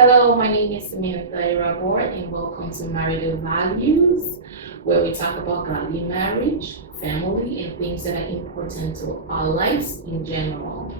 Hello, my name is Marital, and welcome to Marital Values, where we talk about godly marriage, family, and things that are important to our lives in general.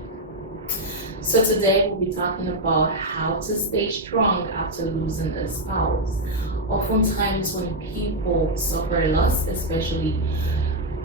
So today we'll be talking about how to stay strong after losing a spouse. Oftentimes when people suffer loss, especially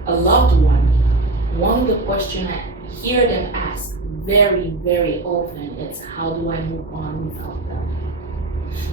a loved one of the questions I hear them ask very often is, how do I move on without them?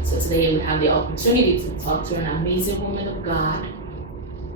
So today we have the opportunity to talk to an amazing woman of God,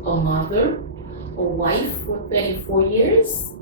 a mother, a wife for 34 years.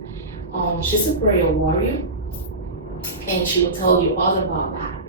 She's a prayer warrior, and she will tell you all about that.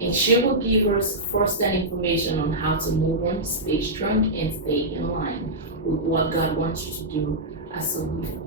And she will give us first-hand information on how to move on, stay strong, and stay in line with what God wants you to do as a leader.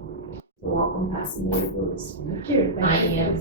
So welcome, Pastor Mary Bruce. Thank you. I am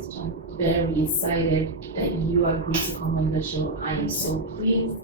very excited that you agreed to come on the show. I am so pleased.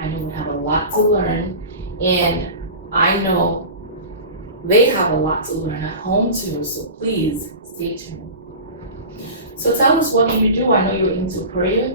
I know we have a lot to learn, and I know they have a lot to learn at home too, so please stay tuned. So tell us, what do you do? I know you're into prayer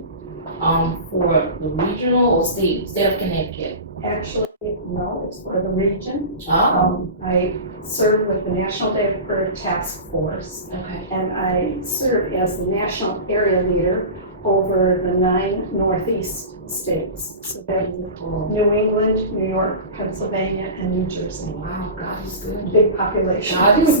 for the regional or state of Connecticut. Actually, no, it's for the region. Oh, I serve with the National Day of Prayer Task Force, okay. and I serve as the national area leader over the 9 Northeast states. So that's Beautiful. New England, New York, Pennsylvania, and New Jersey. Wow, God is good. Big population. God is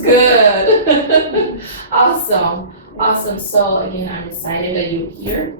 good. Awesome. So again, I'm excited that you're here,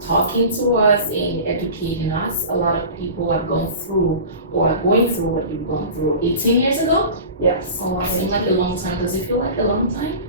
talking to us and educating us. A lot of people have gone through or are going through what you've gone through 18 years ago. Yes. Oh, it seems like a long time. Does it feel like a long time?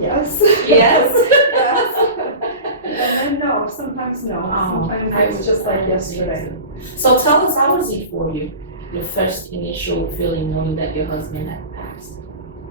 Yes. Yes. Yes. And then no, sometimes no. Sometimes it's just like yesterday. So tell us, how was it for you? Your first initial feeling knowing that your husband had passed?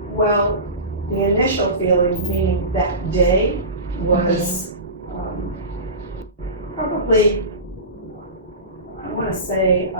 Well, the initial feeling, meaning that day, was probably, I want to say,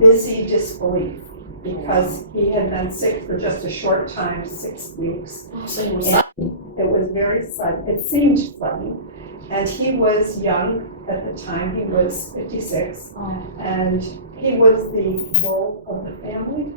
busy disbelief, because he had been sick for just a short time, 6 weeks. Oh, so it was And it was very sudden. It seemed sudden. And he was young at the time. He was 56. And he was the bull of the family.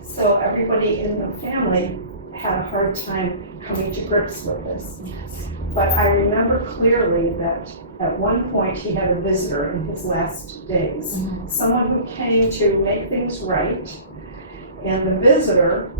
So everybody in the family had a hard time coming to grips with this. Yes. But I remember clearly that at one point he had a visitor in his last days, someone who came to make things right. And the visitor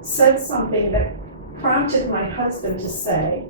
said something that prompted my husband to say,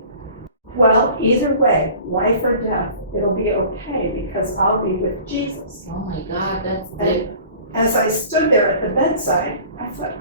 well, either way, life or death, it'll be okay because I'll be with Jesus. Oh my God, that's big. And as I stood there at the bedside, I thought,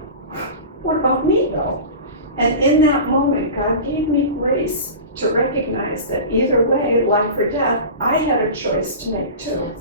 what about me though? And in that moment, God gave me grace to recognize that either way, life or death, I had a choice to make too.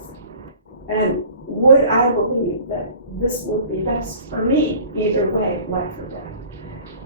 And would I believe that this would be best for me, either way, life or death?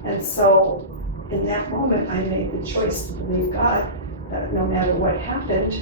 And so in that moment, I made the choice to believe God that no matter what happened,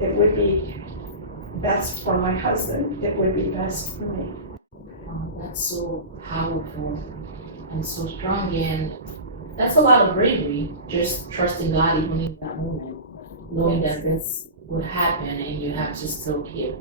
it would be best for my husband. It would be best for me. Oh, that's so powerful and so strong, and that's a lot of bravery, just trusting God even in that moment, knowing that this would happen and you have to still keep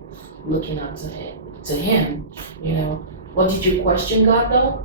looking up to him. You know, what, did you question God though?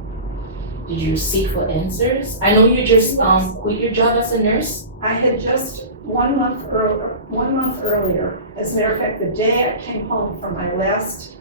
Did you seek for answers? I know you just quit your job as a nurse. I had just 1 month earlier, as a matter of fact, the day I came home from my last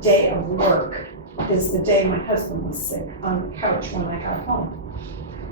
day of work is the day my husband was sick on the couch when I got home.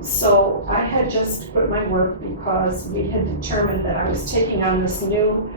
So I had just quit my work because we had determined that I was taking on this new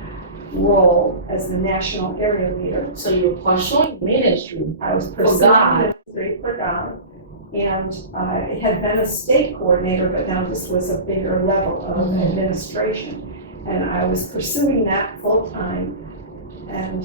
role as the national area leader. So you were pursuing ministry. I was For pursuing God. ministry for God. And I had been a state coordinator, but now this was a bigger level of administration. And I was pursuing that full time. And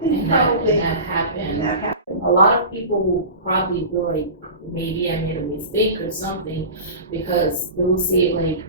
that happened. that happened. A lot of people will probably feel like maybe I made a mistake or something, because they will say like,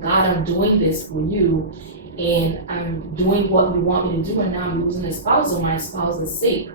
God, I'm doing this for you and I'm doing what you want me to do, and now I'm losing a spouse or my spouse is sick,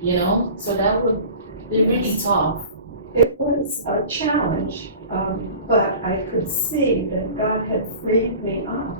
you know? So that would be really tough. It was a challenge. But I could see that God had freed me up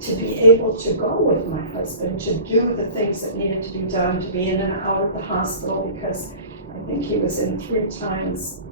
to be able to go with my husband, to do the things that needed to be done, to be in and out of the hospital, because I think he was in 3 times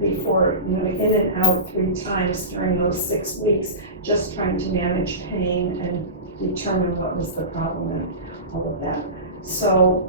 before, in and out 3 times during those 6 weeks, just trying to manage pain and determine what was the problem and all of that. So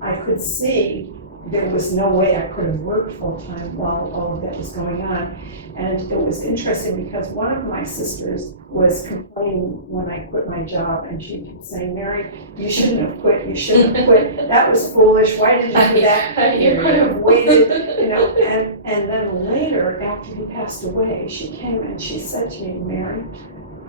I could see there was no way I could have worked full-time while all of that was going on. And it was interesting because one of my sisters was complaining when I quit my job, and she kept saying, Mary, you shouldn't have quit, you shouldn't have quit, that was foolish, why did you do that? You could have waited, and then later, after he passed away, she came and she said to me, Mary,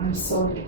I'm sorry,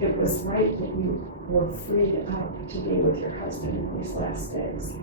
it was right that you were freed up to be with your husband in these last days.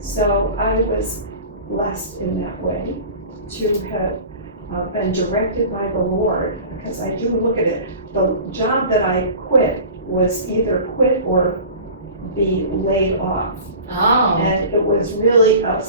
So I was blessed in that way to have been directed by the Lord, because I do look at it. The job that I quit was either quit or be laid off. Oh. And it was really a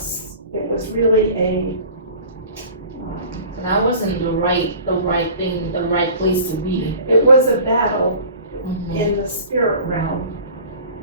That wasn't the right thing, the right place to be. it was a battle Mhm. in the spirit realm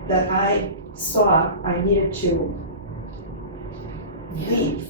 that I saw I needed to leave.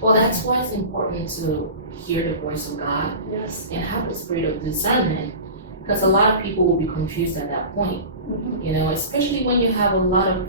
Well, that's why it's important to hear the voice of God Yes. and have the spirit of discernment, because a lot of people will be confused at that point, Mhm. especially when you have a lot of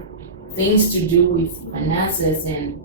things to do with finances and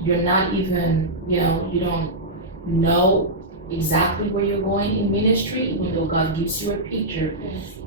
you're not even, you don't know exactly where you're going in ministry, even though God gives you a picture,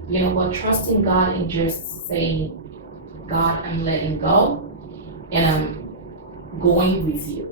Yes. but trusting God and just saying, God, I'm letting go and I'm going with you.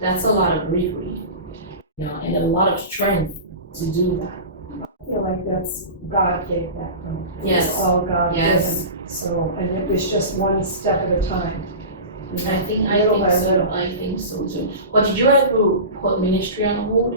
That's a lot of bravery, and a lot of strength to do that. I feel like that's, God gave that to me. It Yes. was all God Yes. given. So, and it was just one step at a time. I think Little by so. little. I think so too. But did you ever put ministry on hold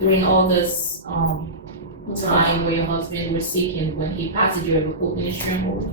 during all this time where your husband was sick, and when he passed, did you ever put ministry on hold?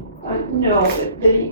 No, the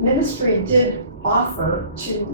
ministry did offer to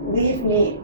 leave me,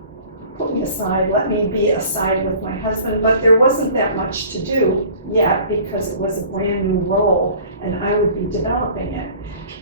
put me aside, let me be aside with my husband, but there wasn't that much to do yet because it was a brand new role and I would be developing it.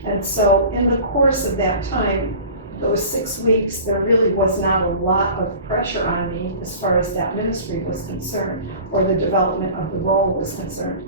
And so in the course of that time, those 6 weeks, there really was not a lot of pressure on me as far as that ministry was concerned or the development of the role was concerned.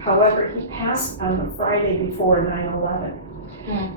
However, he passed on the Friday before 9/11.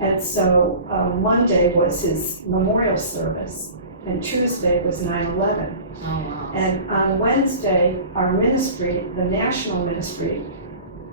And so Monday was his memorial service and Tuesday was 9/11. Oh, wow. And on Wednesday, our ministry, the national ministry,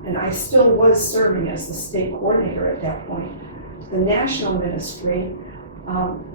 and I still was serving as the state coordinator at that point, the national ministry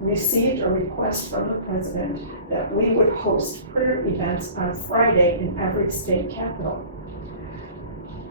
received a request from the president that we would host prayer events on Friday in every state capital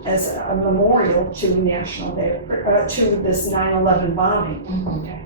as a memorial to National Day, to this 9/11 bombing. Mhm. Okay.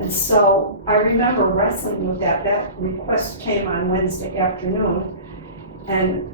And so I remember wrestling with that. That request came on Wednesday afternoon, and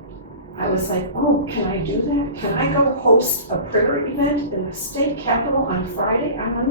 I was like, oh, can I do that? Can I go host a prayer event in the state capitol on Friday? I'm a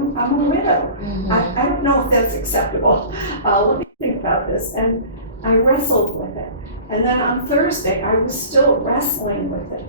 widow. Mhm. I don't know if that's acceptable. Let me think about this. And I wrestled with it. And then on Thursday, I was still wrestling with it.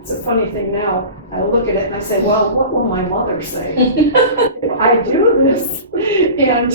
It's a funny thing now. I look at it and I say, well, what will my mother say if I do this? And,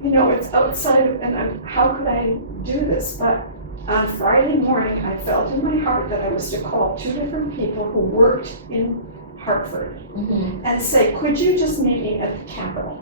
it's outside of, how could I do this? But on Friday morning, I felt in my heart that I was to call 2 different people who worked in Hartford Mhm. and say, could you just meet me at the Capitol?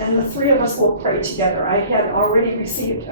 And the 3 of us will pray together. I had already received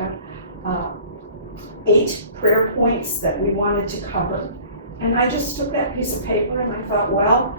8 prayer points that we wanted to cover. And I just took that piece of paper and I thought, well,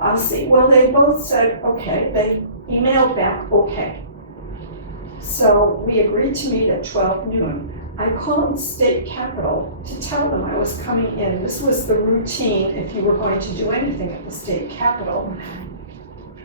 I'll see. Well, they both said, okay. They emailed back, okay. So we agreed to meet at 12 noon. I called the state capitol to tell them I was coming in. This was the routine if you were going to do anything at the state capitol.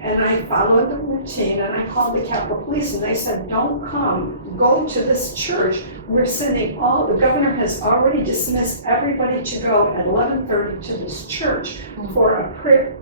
And I followed the routine and I called the Capitol Police and they said, don't come, go to this church. We're sending the governor has already dismissed everybody to go at 11:30 to this church for a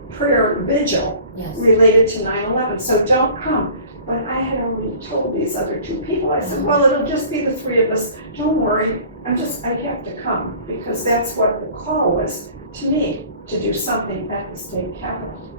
prayer vigil Yes. related to 9/11. So don't come. But I had already told these other two people, I said, well, it'll just be the three of us. Don't worry, I have to come because that's what the call was to me, to do something at the state capitol.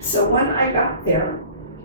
So when I got there,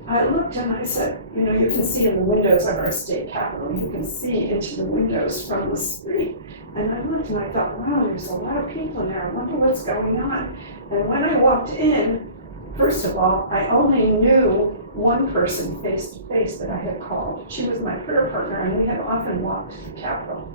I looked and I said, you know, you can see in the windows of our state capitol, you can see into the windows from the street. And I looked and I thought, wow, there's a lot of people in there. I wonder what's going on. And when I walked in, first of all, I only knew one person face to face that I had called. She was my prayer partner and we had often walked to the Capitol.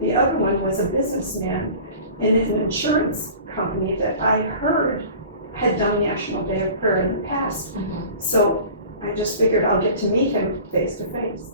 The other one was a businessman in an insurance company that I heard had done National Day of Prayer in the past. So I just figured I'll get to meet him face to face.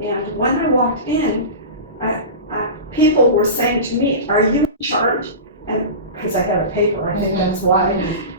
And when I walked in, people were saying to me, are you in charge? And because I had a paper, I think that's why.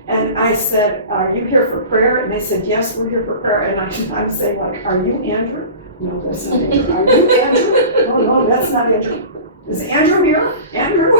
And I said, are you here for prayer? And they said, yes, we're here for prayer. And I'm saying, like, are you Andrew? No, that's not Andrew. Are you Andrew? No, that's not Andrew. Is Andrew here? Andrew?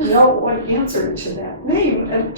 No one answered to that name and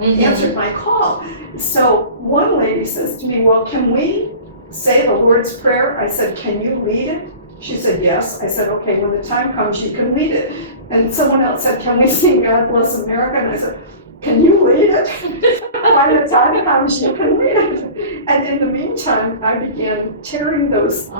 answered my call. So one lady says to me, well, can we say the Lord's Prayer? I said, can you lead it? She said, yes. I said, okay, when the time comes, you can lead it. And someone else said, can we sing God Bless America? And I said, can you lead it? By the time comes, you can lead it. And in the meantime, I began tearing those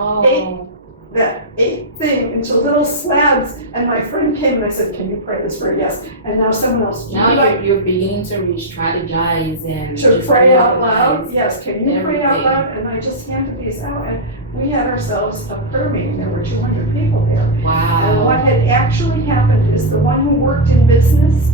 eight thing into little slabs. And my friend came and I said, can you pray this prayer? Yes. And now someone else. Now you're beginning to re-strategize and to pray out loud. Yes, can you pray out loud? And I just handed these out and we had ourselves a prayer meeting. There were 200 people there. Wow. And what had actually happened is the one who worked in business,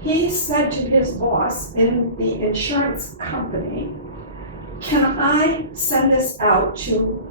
he said to his boss in the insurance company, can I send this out to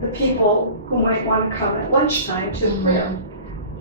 the people who might want to come at lunchtime to the prayer?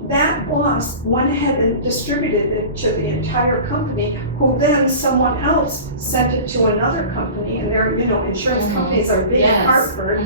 That boss went ahead and distributed it to the entire company, who then someone else sent it to another company, and their, insurance companies are big in Hartford,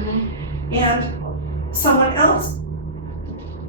and someone else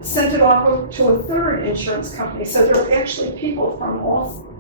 sent it off to a third insurance company. So there were actually people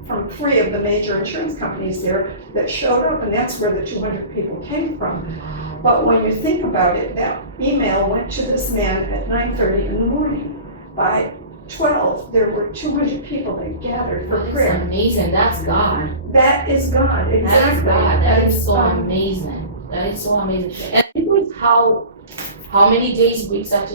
from three of the major insurance companies there that showed up, and that's where the 200 people came from. But when you think about it, that email went to this man at 9:30 in the morning. By 12, there were 200 people that gathered for prayer. That's amazing. That's God. That is God, exactly. That is God. That is so amazing. That is so amazing. And it was how many days, weeks after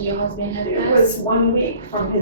your husband had passed? It was 1 week from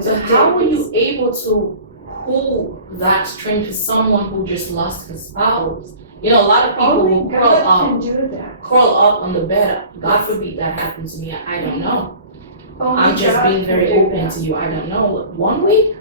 So how were you able to pull that string to someone who just lost his spouse? A lot of people will curl up on the bed. God forbid that happened to me. I don't know. I'm just being very open to you. I don't know. 1 week?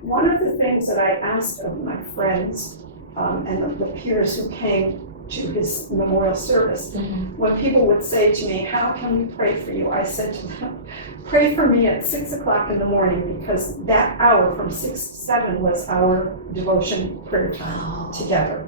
One of the things that I asked of my friends and the peers who came to his memorial service, when people would say to me, how can we pray for you? I said to them, pray for me at 6 o'clock in the morning, because that hour from 6 to 7 was our devotion prayer time together.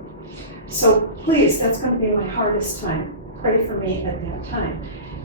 So please, that's going to be my hardest time. Pray for me at that time.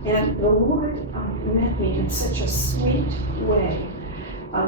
And the Lord met me in such a sweet way,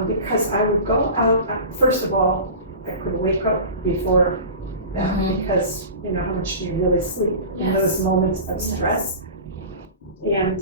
because I would go out, first of all, I could wake up before that, because how much do you really sleep in those moments of stress? And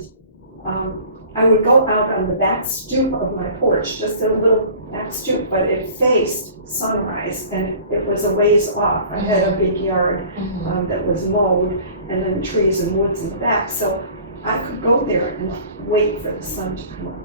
I would go out on the back stoop of my porch, just a little back stoop, but it faced sunrise and it was a ways off. I had a big yard that was mowed, and then trees and woods in the back. So I could go there and wait for the sun to come up.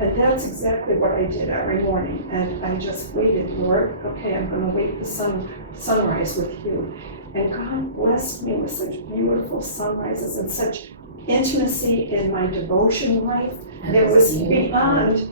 And that's exactly what I did every morning. And I just waited, Lord, okay, I'm going to wait the sunrise with you. And God blessed me with such beautiful sunrises and such intimacy in my devotion life. There was beyond,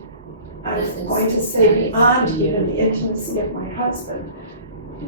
I was going to say beyond even the intimacy of my husband.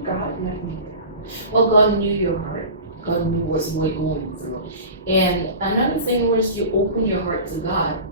God met me there. Well, God knew your heart. God knew what you were going through. And another thing was, you opened your heart to God.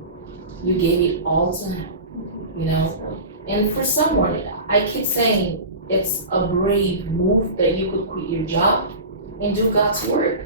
You gave it all to Him, And for someone, I keep saying it's a brave move that you could quit your job and do God's work.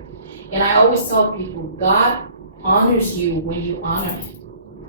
And I always tell people, God honors you when you honor Him.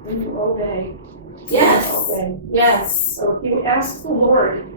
When you obey. Yes. Obey. Yes. So if you ask the Lord,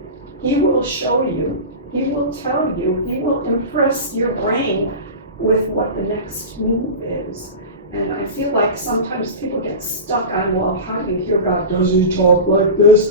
He will show you He will tell you, he will impress your brain with what the next move is. And I feel like sometimes people get stuck on, well, how do you hear God? Does he talk like this?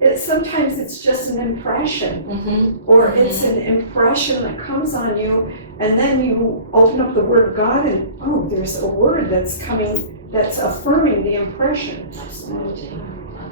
But sometimes it's just an impression, or it's an impression that comes on you, and then you open up the Word of God and, oh, there's a word that's coming, that's affirming the impression. Absolutely.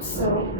So,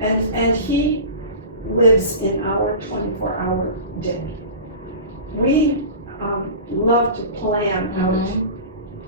and he lives in our 24-hour day. We love to plan out,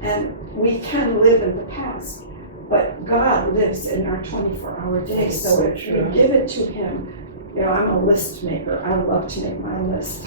and we can live in the past, but God lives in our 24-hour day. That's So so if true. you give it to him, you know, I'm a list maker. I love to make my list.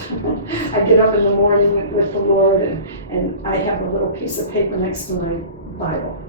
I get up in the morning with the Lord, and I have a little piece of paper next to my Bible,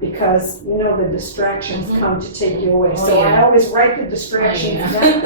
because you know the distractions come to take you away. So I always write the distractions down.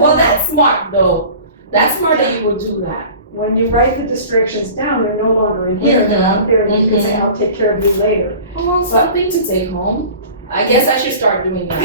Well, that's smart though. That's smart that you would do that. When you write the distractions down, they're no longer in here, they're out there, and you can say, I'll take care of you later. Well, something to take home. I guess I should start doing that.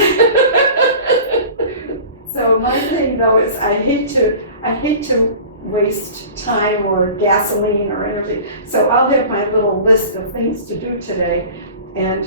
So my thing though is I hate to waste time or gasoline or energy. So I'll have my little list of things to do today, and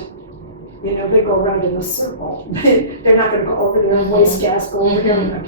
you know, they go around in a circle. They're not gonna go over there and waste gas, go over here.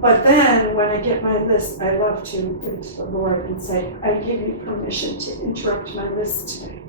But then when I get my list, I love to give it to the Lord and say, I give you permission to interrupt my list today.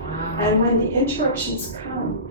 Wow. And when the interruptions come,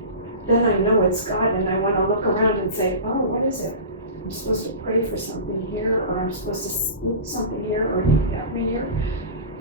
then I know it's God, and I want to look around and say, oh, what is it? I'm supposed to pray for something here, or I'm supposed to speak something here, or you got me here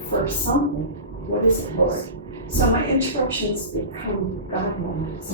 for something. What is it, Lord? So my interruptions become God moments.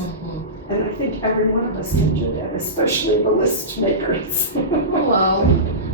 And I think every one of us can do that, especially the list makers. Well,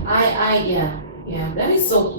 yeah, that is so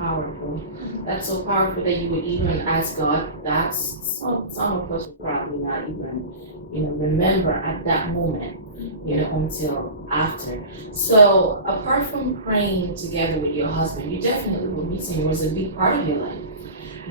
powerful. That's so powerful that you would even ask God. That's some of us would probably not even, remember at that moment, until after. So apart from praying together with your husband, you definitely were meeting was a big part of your life.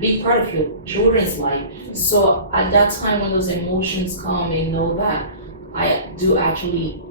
Big part of your children's life. So at that time when those emotions come and know that I do actually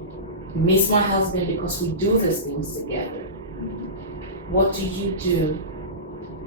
miss my husband because we do these things together, what do you do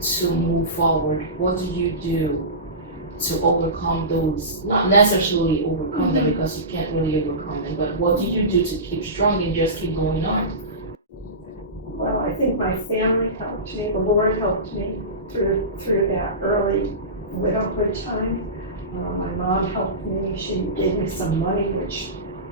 to move forward? What do you do to overcome those, not necessarily overcome them because you can't really overcome them, but what do you do to keep strong and just keep going on? Well, I think my family helped me, the Lord helped me through that early widowhood time. My mom helped me. She gave me some money, which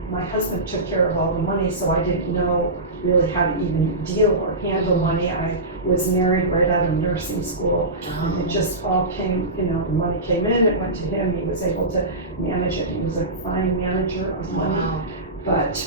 my husband took care of all the money, so I didn't know really how to even deal or handle money. I was married right out of nursing school, and it just all came, the money came in, it went to him, he was able to manage it. He was a fine manager of money. Wow. But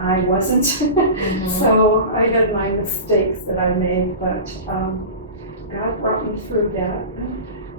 I wasn't. So I had my mistakes that I made, but God brought me through that.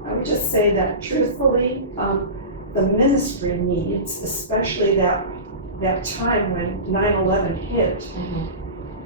I would just say that truthfully, the ministry needs, especially that time when 9/11 hit,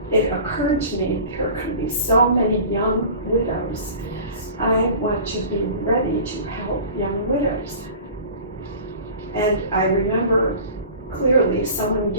it occurred to me there could be so many young widows. Yes. I want to be ready to help young widows. And I remember clearly someone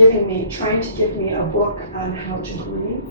trying to give me a book on how to grieve.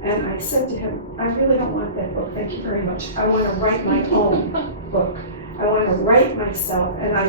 And I said to him, I really don't want that book, thank you very much. I want to write my own book. I want to write myself. And I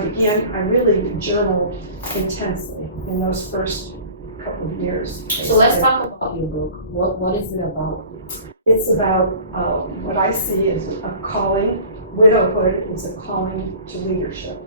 really journaled intensely in those first couple of years. So let's talk about your book. What is it about? It's about what I see as a calling. Widowhood is a calling to leadership.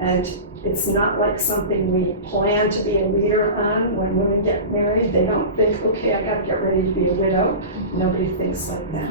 And it's not like something we plan to be a leader on. When women get married, they don't think, okay, I gotta get ready to be a widow. Nobody thinks like that.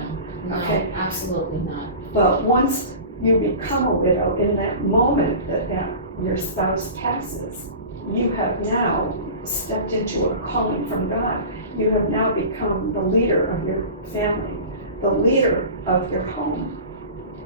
No, Okay. Absolutely not. But once you become a widow, in that moment that your spouse passes, you have now stepped into a calling from God. You have now become the leader of your family, the leader of your home.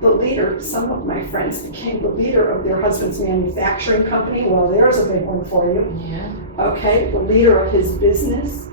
The leader, some of my friends became the leader of their husband's manufacturing company. Well, there's a big one for you. Yeah. Okay, the leader of his business.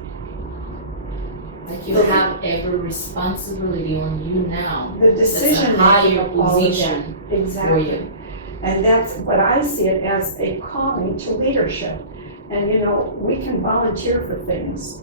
Like you have every responsibility on you now. The decision That's a higher making of all of that. position Exactly. for you. And that's what I see it as, a calling to leadership. And you know, we can volunteer for things,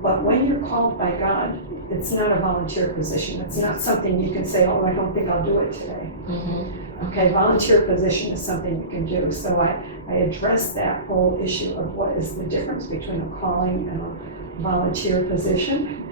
but when you're called by God, it's not a volunteer position. It's not something you can say, oh, I don't think I'll do it today. Okay, volunteer position is something you can do. So I addressed that whole issue of what is the difference between a calling and a volunteer position,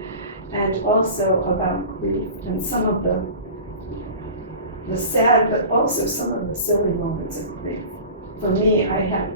and also about grief and some of the sad, but also some of the silly moments of grief. For me, I had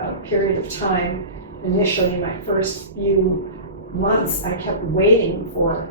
a period of time, initially in my first few months, I kept waiting for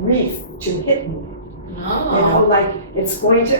grief to hit me. Oh. You know, like it's going to,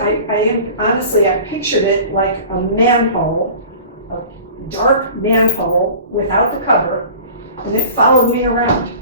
honestly, I pictured it like a manhole, a dark manhole without the cover, and it followed me around.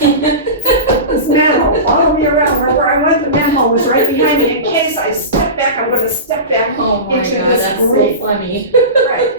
This manhole followed me around. Where I went, the manhole was right behind me. In case I step back, I'm going to step back Oh my into God, this that's grief. so funny. Right.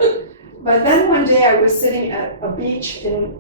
But then one day I was sitting at a beach in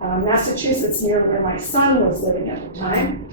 Massachusetts, near where my son was living at the time.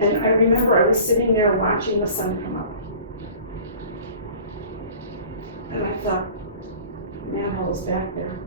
And I remember I was sitting there watching the sun come up. And I thought, manhole's back there.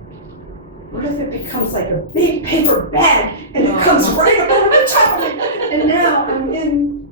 What if it becomes like a big paper bag and it comes right up over the top of me? And now I'm in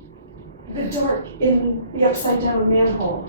the dark, in the upside down manhole.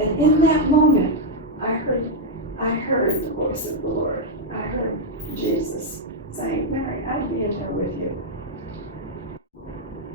And in that moment, I heard the voice of the Lord. I heard Jesus saying, Mary, I'd be in there with you.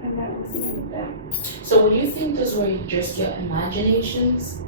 And that was the end of that. So would you think those were just your imaginations?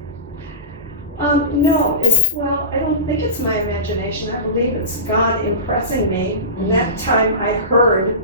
No, I don't think it's my imagination. I believe it's God impressing me. And that time I heard,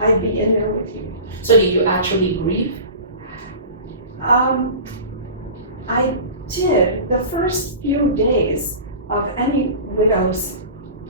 I'd be in there with you. So did you actually grieve? I did. The first few days of any widow's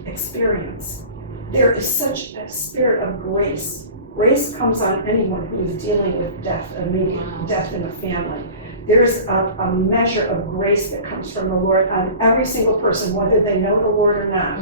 experience, there is such a spirit of grace. Grace comes on anyone who is dealing with death, immediate death in a family. There's a measure of grace that comes from the Lord on every single person, whether they know the Lord or not.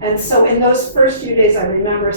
And so in those first few days, I remember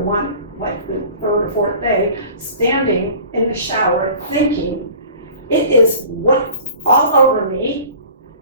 one, like the third or fourth day, standing in the shower thinking, it is wet all over me.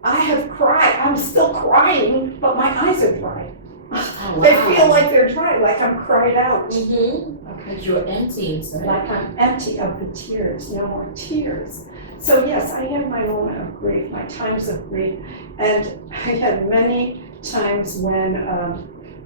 I have cried. I'm still crying, but my eyes are dry. Oh, wow. They feel like they're dry, like I'm cried out. Like you're empty inside. Like I'm empty of the tears, no more tears. So yes, I had my moment of grief, my times of grief, and I had many times when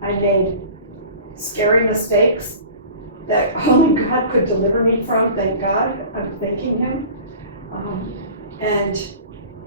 I made scary mistakes that only God could deliver me from. Thank God, I'm thanking Him. And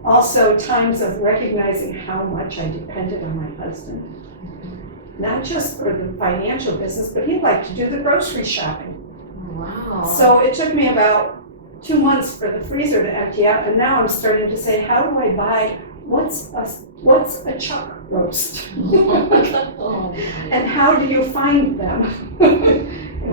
also times of recognizing how much I depended on my husband. Not just for the financial business, but he liked to do the grocery shopping. Wow. So it took me about 2 months for the freezer to empty out, and now I'm starting to say, how do I buy, what's a chuck roast? And how do you find them?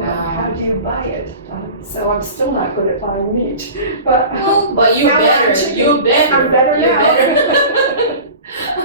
How do you buy it? So I'm still not good at buying meat, but you better. You better. I'm better now.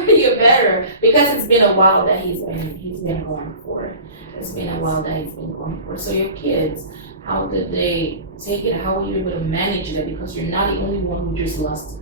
You're better, because it's been a while that he's been going for. It's been a while that he's been going for. So your kids, how did they take it? How were you able to manage that? Because you're not the only one who just lost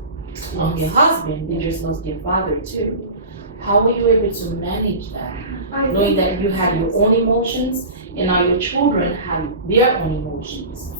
your husband. They just lost your father too. How were you able to manage that? Knowing that you had your own emotions and now your children have their own emotions.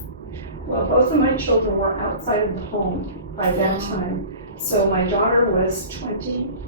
Well, both of my children were outside of the home by that time. So my daughter was 22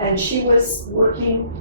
and she was working,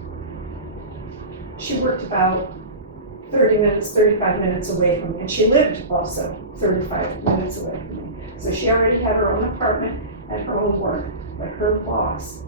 she worked about 35 minutes away from me, and she lived also 35 minutes away from me. So she already had her own apartment and her own work, but her boss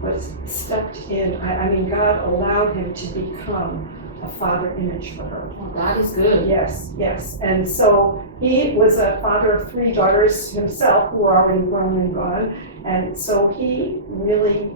was stepped in. I mean, God allowed him to become a father image for her. Well, God is good. Yes. And so he was a father of 3 daughters himself who were already grown and gone. And so he really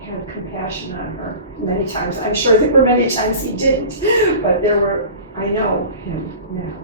had compassion on her many times. I'm sure there were many times he didn't, but I know him now,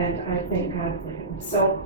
and I thank God for him. So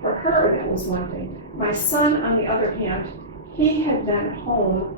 for her, that was one thing. My son, on the other hand, he had been home.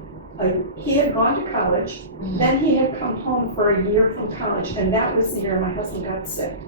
He had gone to college, then he had come home for a year from college, and that was the year my husband got sick.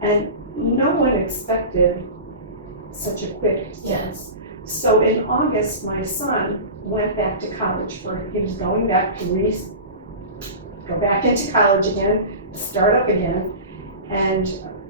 And no one expected such a quick death. Yes. So in August, my son went back to college he was going back to go back into college again, start up again. And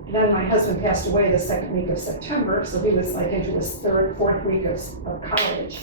then my husband passed away the second week of September, so he was like into his fourth week of college.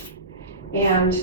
And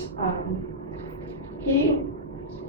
he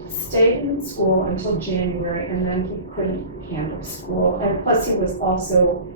stayed in school until January, and then he couldn't handle school. And plus he was also,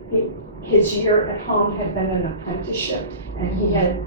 his year at home had been an apprenticeship, and he had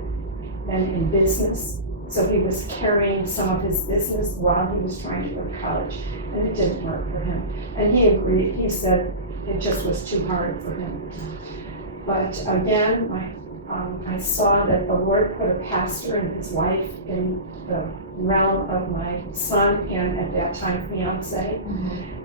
been in business. So he was carrying some of his business while he was trying to go to college, and it didn't work for him. And he agreed, he said it just was too hard for him. But again, I saw that the Lord put a pastor and his wife in the realm of my son and at that time fiance,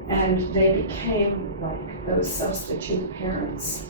and they became like those substitute parents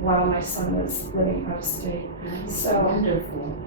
while my son was living upstate. That's wonderful.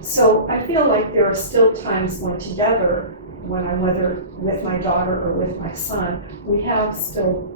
So I feel like there are still times when together, when I'm whether with my daughter or with my son, we have still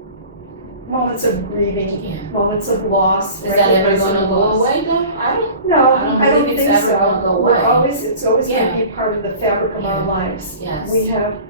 moments of grieving, moments of loss. Is that ever going to go away though? I don't think it's ever so. gonna go away. It's always going to be part of the fabric of our lives. Yes. We have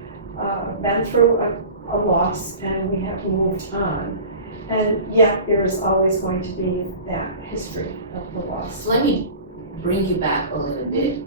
been through a loss and we have moved on. And yet there's always going to be that history of the loss. So let me bring you back a little bit.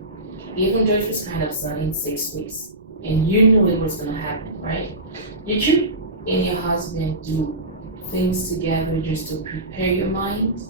Even though it was kind of sudden, 6 weeks, and you knew it was going to happen, right? Did you and your husband do things together just to prepare your mind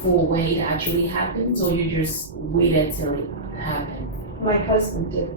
for when it actually happens, or you just waited till it happened? My husband did.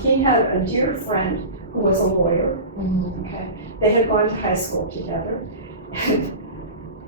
He had a dear friend who was a lawyer. Okay, they had gone to high school together, and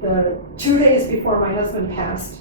the 2 days before my husband passed,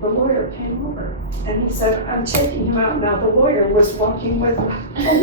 the lawyer came over and he said, I'm taking him out now. The lawyer was walking with a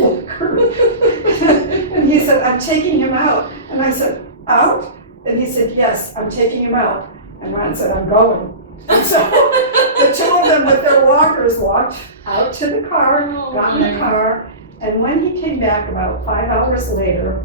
walker. And he said, I'm taking him out. And I said, out? And he said, yes, I'm taking him out. And Ron said, I'm going. And so the two of them with their walkers walked out to the car, got in the car. And when he came back about 5 hours later,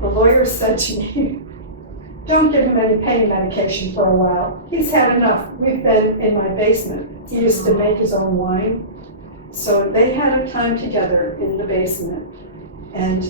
the lawyer said to me, don't give him any pain medication for a while. He's had enough. We've been in my basement. He used to make his own wine. So they had a time together in the basement and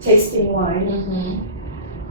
tasting wine.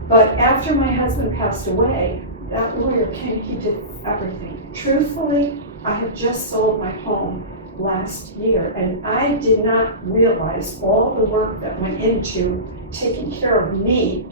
But after my husband passed away, that lawyer came, he did everything. Truthfully, I had just sold my home last year, and I did not realize all the work that went into taking care of me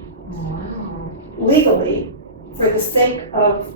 legally for the sake of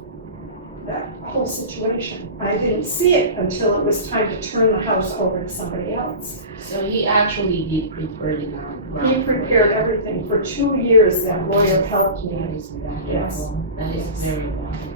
that whole situation. I didn't see it until it was time to turn the house over to somebody else. So he actually did prepare the ground. He prepared everything. For 2 years, that lawyer helped me. That is wonderful. Yes. That is very wonderful.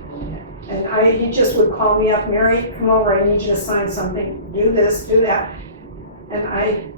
And he just would call me up, Mary, come over, I need you to sign something, do this, do that. And I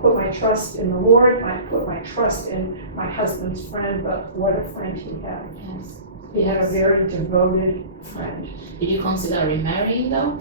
put my trust in the Lord, I put my trust in my husband's friend, but what a friend he had. Yes. He had a very devoted friend. Did you consider remarrying though?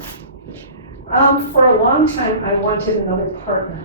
For a long time, I wanted another partner.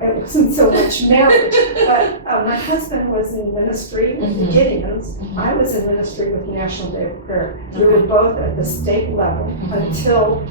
It wasn't so much marriage, but my husband was in ministry with the Gideons. I was in ministry with National Day of Prayer. We were both at the state level until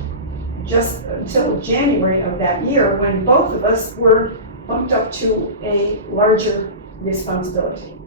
January of that year, when both of us were bumped up to a larger responsibility.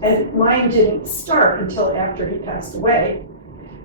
And mine didn't start until after he passed away,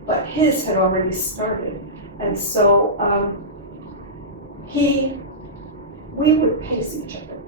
but his had already started. And so we would pace each other.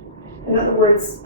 In other words,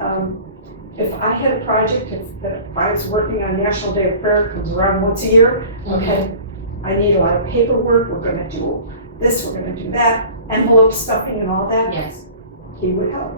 if I had a project, if I was working on National Day of Prayer, it comes around once a year, okay, I need a lot of paperwork, we're gonna do this, we're gonna do that, envelope stuffing and all that. Yes. He would help.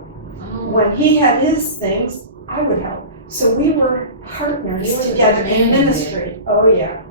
When he had his things, I would help. So we were partners together in ministry. Oh yeah,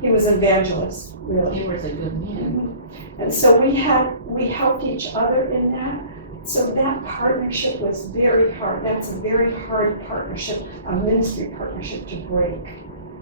he was an evangelist, really. He was a good man. And so we helped each other in that. So that partnership was very hard. That's a very hard partnership, a ministry partnership to break.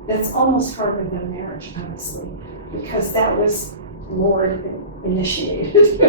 That's almost harder than marriage, honestly, because that was Lord initiated,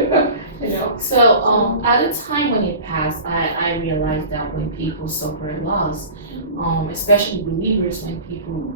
you know. So, at the time when it passed, I realized that when people suffer loss, especially believers, when people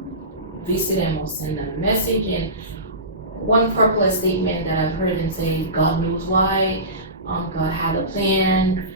visit them or send them a message, and one popular statement that I've heard them say, God knows why, God had a plan.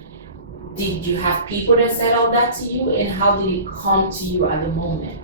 Did you have people that said all that to you, and how did it come to you at the moment?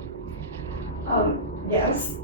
Yes,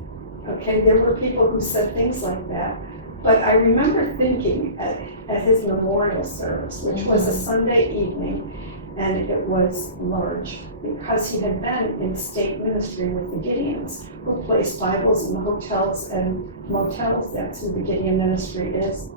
okay, there were people who said things like that, but I remember thinking at his memorial service, which was a Sunday evening, and it was large because he had been in state ministry with the Gideons, who placed Bibles in the hotels and motels. That's who the Gideon ministry is.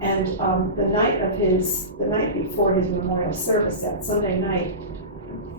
And the night before his memorial service, that Sunday night,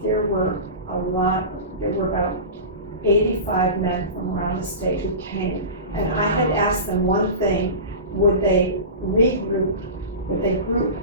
there were about 85 men from around the state who came. And I had asked them one thing: would they group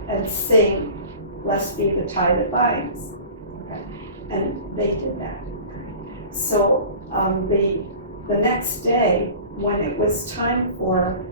and sing "Blessed Be the Tie That Binds"? Okay. And they did that. So the next day, when it was time for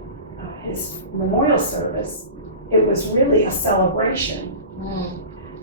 his memorial service, it was really a celebration.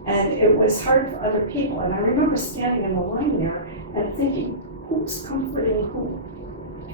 And it was hard for other people. And I remember standing in the line there and thinking, who's comforting who?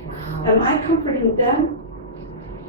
Wow. Am I comforting them,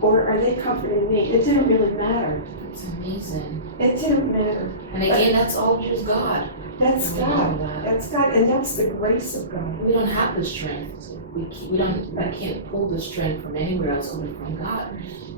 or are they comforting me? It didn't really matter. It's amazing. It didn't matter. And again, that's all just God. That's We know God. that. That's God, and that's the grace of God. We don't have the strength. We can't pull the strength from anywhere else other from God.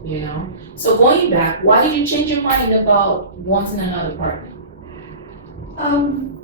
You know. So going back, why did you change your mind about wanting another partner?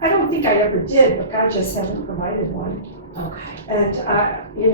I don't think I ever did, but God just hasn't provided one. Okay. And,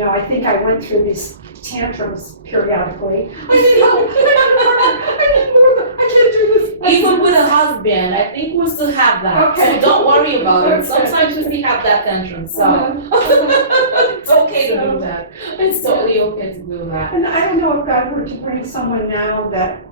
I think I went through these tantrums periodically. I need help, I need more, I can't do this. Even with a husband, I think we still have that. Okay. So don't worry about it. Okay. Sometimes we still have that tantrum. So Uh-huh. it's okay to do that. It's totally okay to do that. And I don't know if God were to bring someone now that,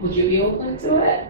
Would you be open to it?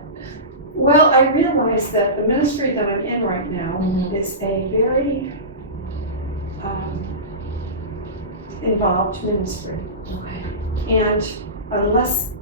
well, I realize that the ministry that I'm in right now is a very involved ministry. Okay. And unless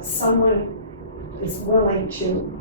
someone is willing to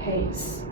pace,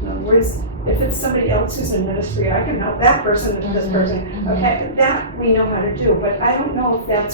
in other words, if it's somebody else who's in ministry, I can help that person and this person. Okay, that we know how to do, but I don't know if that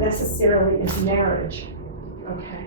necessarily is marriage. Okay.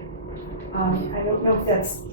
I don't know if that's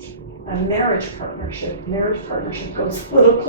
a marriage partnership. Marriage partnership goes a little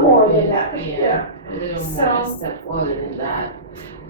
more than that. Yeah. A little So- more, a step further than that.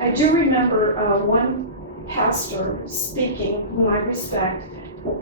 I do remember one pastor speaking, whom I respect,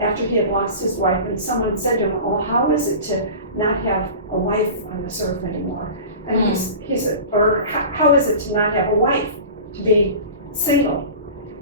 after he had lost his wife, and someone said to him, "Oh, how is it to not have a wife on this earth anymore?" And he said, or how is it to not have a wife, to be single?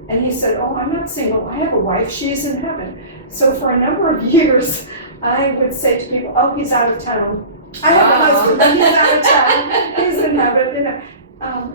And he said, "Oh, I'm not single, I have a wife, she is in heaven." So for a number of years, I would say to people, "Oh, he's out of town. I have a husband, but he's out of town, he's in heaven." You know.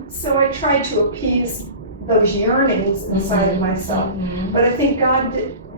So I tried to appease those yearnings inside of myself. But I think God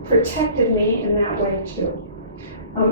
protected me in that way too.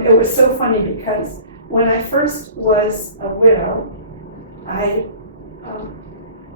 It was so funny because when I first was a widow, I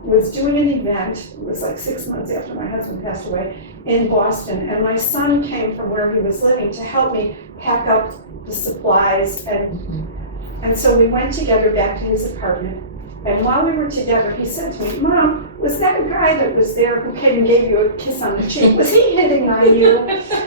was doing an event, it was like 6 months after my husband passed away, in Boston, and my son came from where he was living to help me pack up the supplies, and so we went together back to his apartment. And while we were together, he said to me, "Mom, was that a guy that was there who came and gave you a kiss on the cheek? Was he hitting on you?"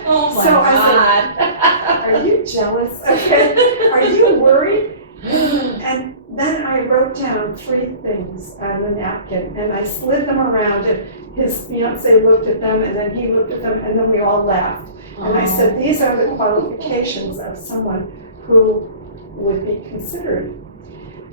Oh my So God. I said, "Are you jealous? Okay. Are you worried?" And then I wrote down 3 things on the napkin, and I slid them around, and his fiance looked at them, and then he looked at them, and then we all laughed. And I said, "These are the qualifications of someone who would be considered."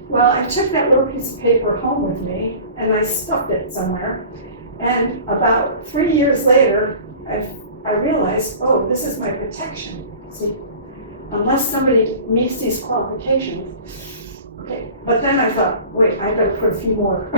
Well, I took that little piece of paper home with me, and I stuffed it somewhere. And about 3 years later, I realized, oh, this is my protection. See, unless somebody meets these qualifications. Okay, but then I thought, wait, I better put a few more.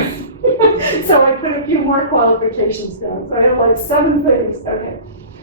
So I put a few more qualifications down. So I had like 7 things. Okay.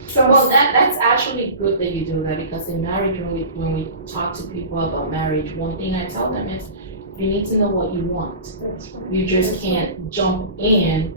So Well, that's actually good that you do that, because in marriage, when we talk to people about marriage, one thing I tell them is, You need to know what you want. That's right. You just That's can't jump in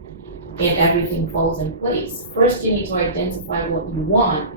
and everything falls in place. First, you need to identify what you want.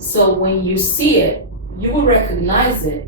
So when you see it, you will recognize it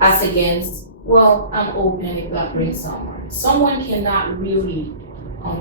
as against, well, I'm open if God brings someone. Someone cannot really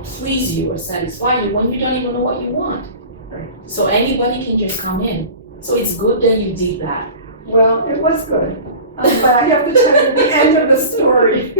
please you or satisfy you when you don't even know what you want. Right. So anybody can just come in. So it's good that you did that. Well, it was good, but I have to tell you the end of the story.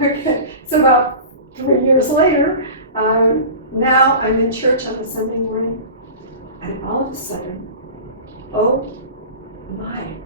Okay, so about 3 years later, now I'm in church on a Sunday morning, and all of a sudden, oh my,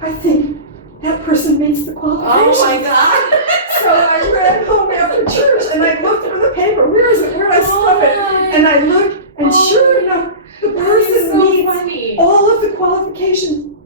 I think that person meets the qualifications. Oh my God. So I ran home after church and I looked through the paper. Where is it? Where did I stop it? And I looked, and sure enough, the person meets all of the qualifications.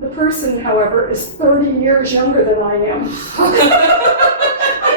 The person, however, is 30 years younger than I am. I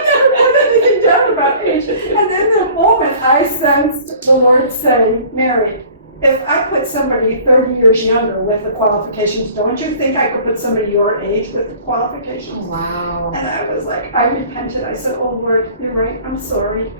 never put anything down about age. And in the moment, I sensed the Lord saying, Mary, if I put somebody 30 years younger with the qualifications, don't you think I could put somebody your age with the qualifications? Wow. And I was like, I repented. I said, oh Lord, you're right, I'm sorry.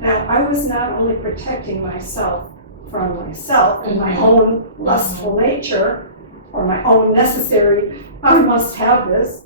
Now, I was not only protecting myself from myself and my own lustful nature, or my own necessary, I must have this,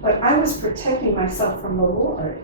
but I was protecting myself from the Lord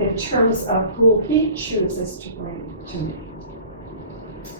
in terms of who He chooses to bring to me.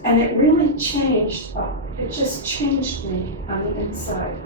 And it really changed, it just changed me on the inside.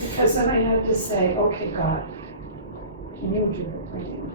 Because then I had to say, okay, God, you do the bringing.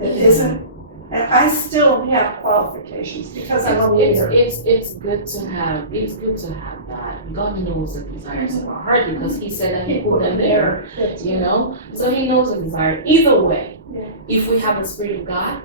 It isn't, and I still have qualifications because I'm a leader. It's good to have that. God knows the desires of our heart because He said that He put them there, you know? So He knows the desire. Either way, if we have the Spirit of God,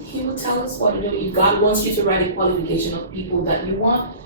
He will tell us what to do. If God wants you to write a qualification of people that you want,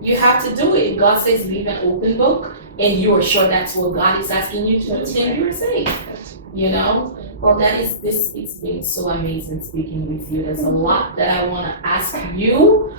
you have to do it. If God says leave an open book and you are sure that's what God is asking you to do, then you're safe. You know? Well, it's been so amazing speaking with you. There's a lot that I want to ask you,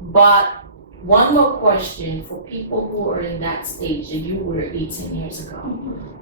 but one more question for people who are in that stage that you were 18 years ago.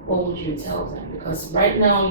What would you tell them? Because right now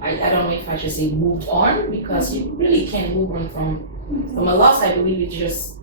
I don't know if I should say moved on, because you really can't move on from a loss. I believe it's just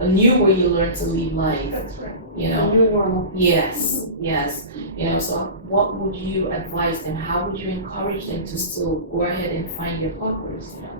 a new way you learn to live life. That's right. You know? A new normal. Yes. You know, so what would you advise them? How would you encourage them to still go ahead and find their purpose? You know?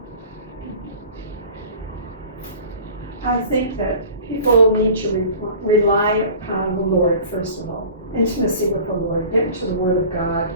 I think that people need to rely upon the Lord, first of all. Intimacy with the Lord, get into the Word of God,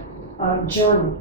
journal,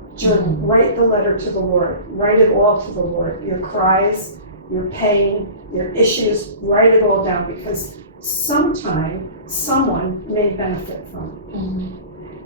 write the letter to the Lord, write it all to the Lord, your cries, your pain, your issues, write it all down, because sometime someone may benefit from it.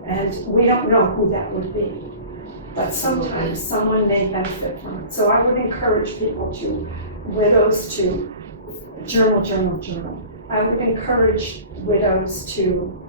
And we don't know who that would be, but sometimes someone may benefit from it. So I would encourage people widows to journal. I would encourage widows to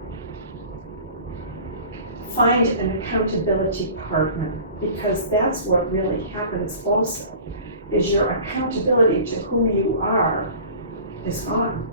find an accountability partner, because that's what really happens also, is your accountability to who you are is gone.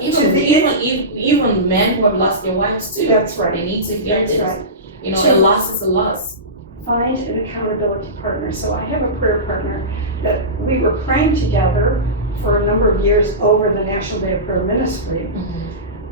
Even men who have lost their wives too. That's right. They need to hear That's this. right. You know, a loss is a loss. Find an accountability partner. So I have a prayer partner that we were praying together for a number of years over the National Day of Prayer ministry.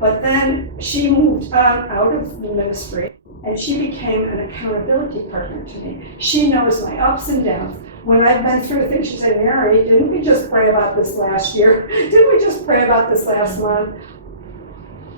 But then she moved out of the ministry, and she became an accountability partner to me. She knows my ups and downs. When I've been through things, she said, Mary, didn't we just pray about this last year? Didn't we just pray about this last month?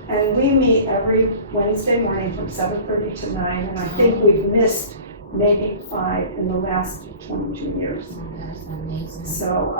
And we meet every Wednesday morning from 7:30 to 9, and I think we've missed maybe 5 in the last 22 years. That's amazing. So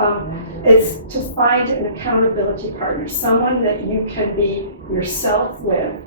it's to find an accountability partner, someone that you can be yourself with,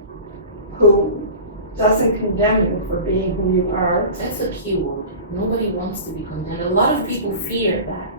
who doesn't condemn you for being who you are. That's a key word. Nobody wants to be condemned. A lot of people fear that.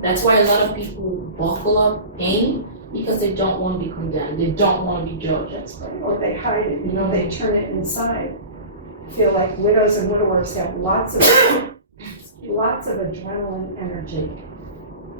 That's why a lot of people buckle up in, because they don't want to be condemned. They don't want to be judged. That's right. Or they hide it, they turn it inside. I feel like widows and widowers have lots of adrenaline energy.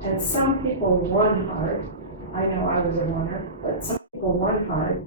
And some people run hard. I know I was a runner, but some people run hard.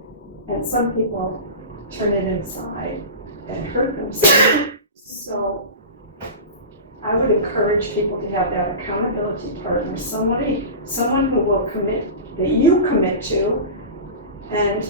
And some people turn it inside and hurt themselves. So I would encourage people to have that accountability partner, someone who will commit, that you commit to, and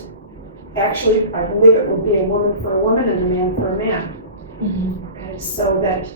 actually, I believe it will be a woman for a woman and a man for a man. Okay, so that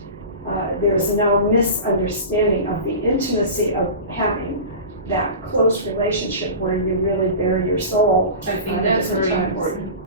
there's no misunderstanding of the intimacy of having that close relationship where you really bare your soul. I think that's very times. important.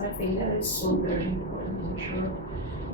I think that is so very important, I'm sure.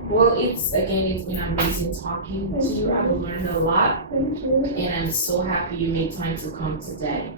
Well, it's been amazing talking to you. I've learned a lot, Thank you. and I'm so happy you made time to come today.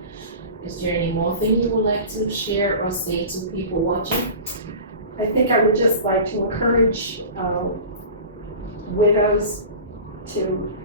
Is there any more thing you would like to share or say to people watching? I think I would just like to encourage widows to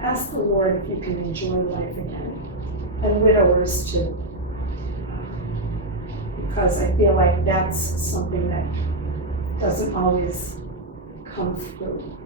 ask the Lord if you can enjoy life again, and widowers too, because I feel like that's something that doesn't always come through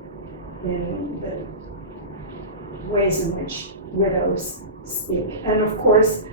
in the ways in which widows speak. And of course,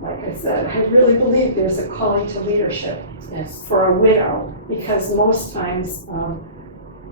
like I said, I really believe there's a calling to leadership Yes. for a widow, because most times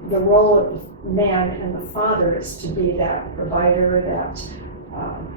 the role of the man and the father is to be that provider, that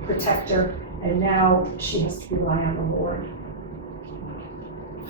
protector, and now she has to rely on the Lord.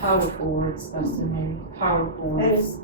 Powerful words, Pastor Mary. Powerful words.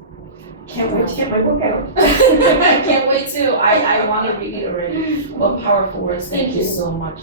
Can't wait to get my book out. I can't wait to. I want to read it already. Well, powerful words. Thank you so much.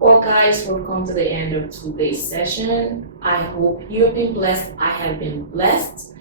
Well, guys, we've come to the end of today's session. I hope you have been blessed. I have been blessed.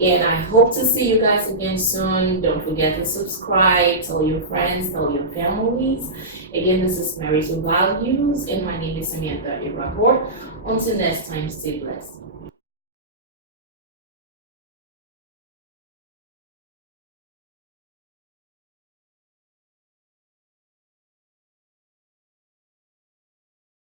And I hope to see you guys again soon. Don't forget to subscribe, tell your friends, tell your families. Again, this is Marital Values, and my name is Samantha Iraport. Until next time, stay blessed.